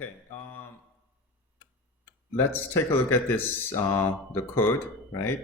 Okay, let's take a look at this, the code, right?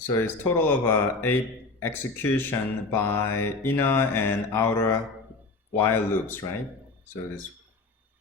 So it's total of 8 execution by inner and outer while loops, right? So this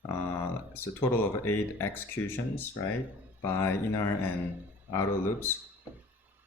it's a total of 8 executions, right, by inner and outer loops.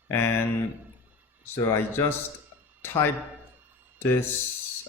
And so I just type this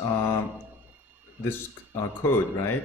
code, right?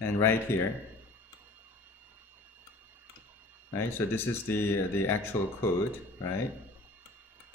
And right here, right? So this is the actual code, right?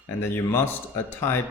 And then you must type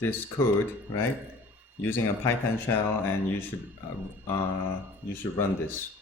this code, right, using a Python shell, and you should run this.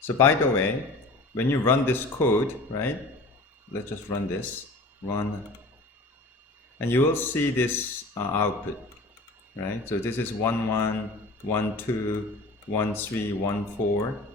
So by the way, when you run this code, right? Let's just run this, and you will see this output, right? So this is 1 1 1 2 1 3 1 4,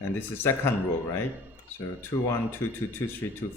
and this is second row, right? So 2 1 2 2 2 3 2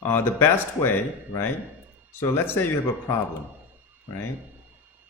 4. The best way, right? So let's say you have a problem, right?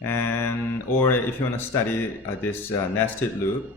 And or if you want to study this nested loop,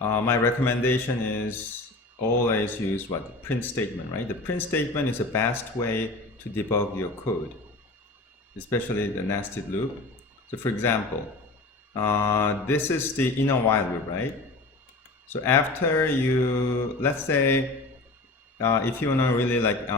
my recommendation is always use what? The print statement, right? The print statement is the best way to debug your code, especially the nested loop. So for example, this is the inner while loop, right? So after you, let's say, if you want to really like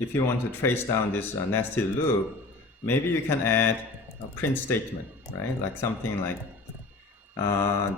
if you want to trace down this nested loop, maybe you can add a print statement, right? Like something like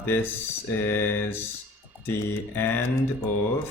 this is the end of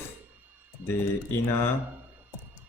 the inner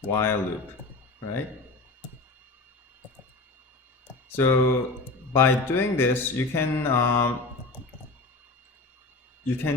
while loop, right? So by doing this, you can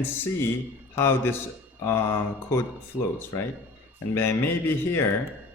see how this code flows, right? And then maybe here,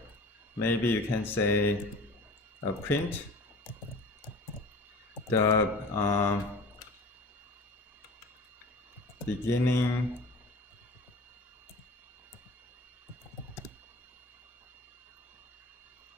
maybe you can say print the beginning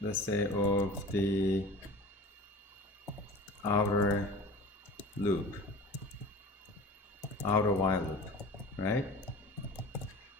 let's say of the outer while loop, right?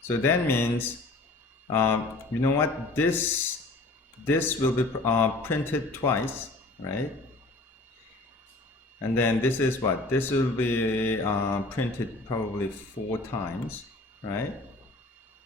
So that means you know what, this will be printed twice, right? And then this is what, this will be printed probably 4 times, right?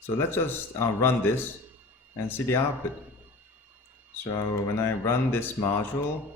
So let's just run this and see the output. So when I run this module,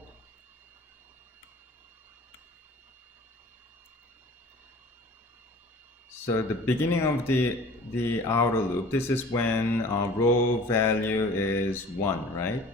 so the beginning of the outer loop, this is when row value is 1, right?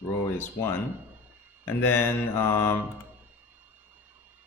Row is 1, and then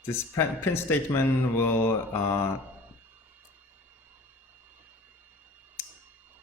this print statement will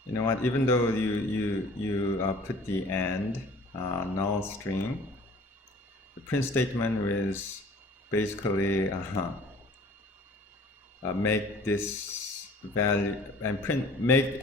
you know what, even though you put the end null string, the print statement is basically make this value and make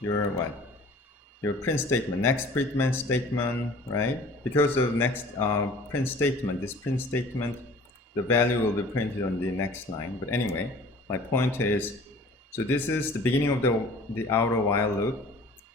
your print statement, next print statement, right? Because of next print statement, this print statement, the value will be printed on the next line. But anyway, my point is, so this is the beginning of the outer while loop.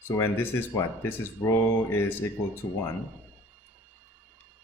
So when this is what? This is row is equal to 1.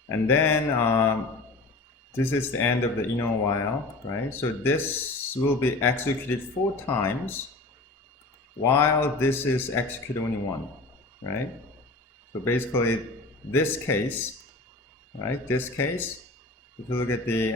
And then this is the end of the inner while, right? So this will be executed 4 times, while this is executed only 1, right? So basically this case, right? This case, if you look at the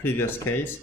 previous case,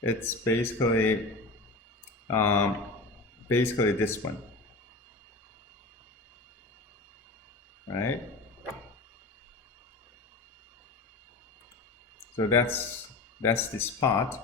it's basically this one, right? So that's this part.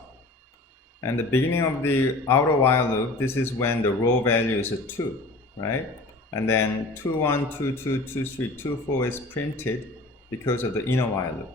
And the beginning of the outer while loop, this is when the row value is a 2, right? And then 2 1 2 2 2 3 2 4 is printed because of the inner while loop.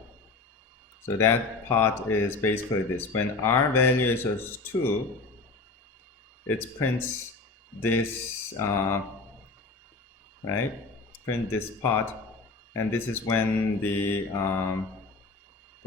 So that part is basically this. When r value is a 2, it prints this right? Print this part and this is when the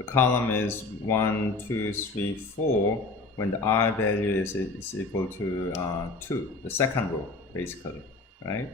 column is 1, 2, 3, 4, when the R value is equal to 2, the second row, basically, right?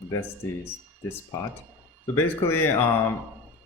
That's this part. So basically,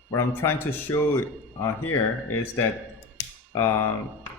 what I'm trying to show here is that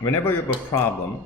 whenever you have a problem,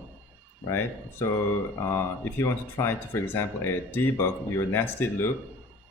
right? So if you want to try to, for example, debug your nested loop,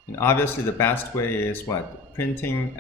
and obviously the best way is what? Printing,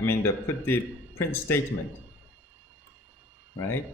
put the print statement, right?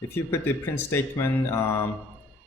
If you put the print statement,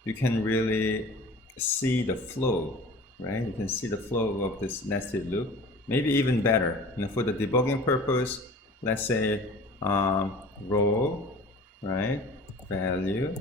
you can really see the flow, right? You can see the flow of this nested loop. Maybe even better, for the debugging purpose, let's say row, right? Value,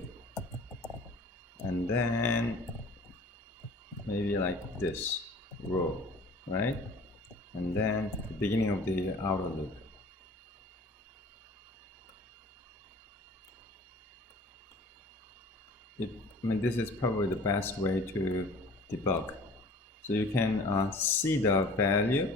and then maybe like this row, right? And then the beginning of the outer loop. This is probably the best way to debug. So you can see the value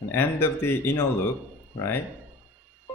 and end of the inner loop, right?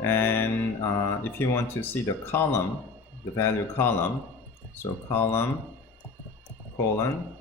And if you want to see the column, the value column, so column, colon,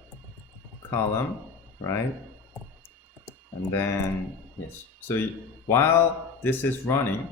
column, right? And then, yes. So while this is running,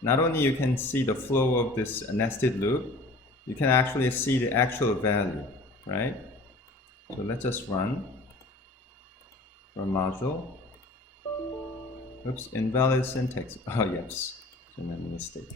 not only you can see the flow of this nested loop, you can actually see the actual value, right? So let's just run module. Oops, invalid syntax. Oh, yes, so made a mistake.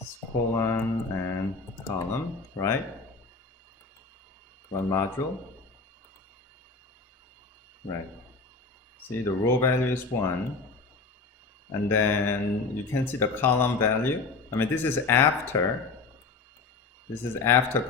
It's colon and column, right? Run module. Right. See, the row value is 1. And then you can see the column value. This is after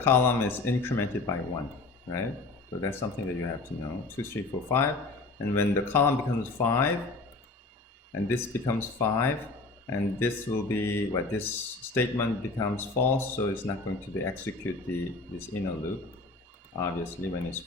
column is incremented by 1, right? So that's something that you have to know. 2, 3, 4, 5. And when the column becomes 5, and this becomes 5, and this will be what, this statement becomes false, so it's not going to be execute this inner loop, obviously, when it's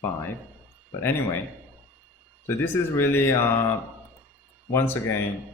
5. But anyway, so this is really, once again,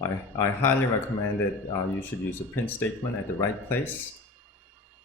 I highly recommend that you should use a print statement at the right place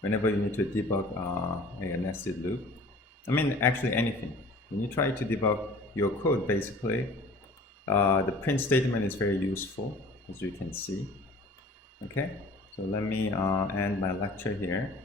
whenever you need to debug a nested loop. Actually anything. When you try to debug your code, basically, the print statement is very useful, as you can see. Okay, so let me end my lecture here.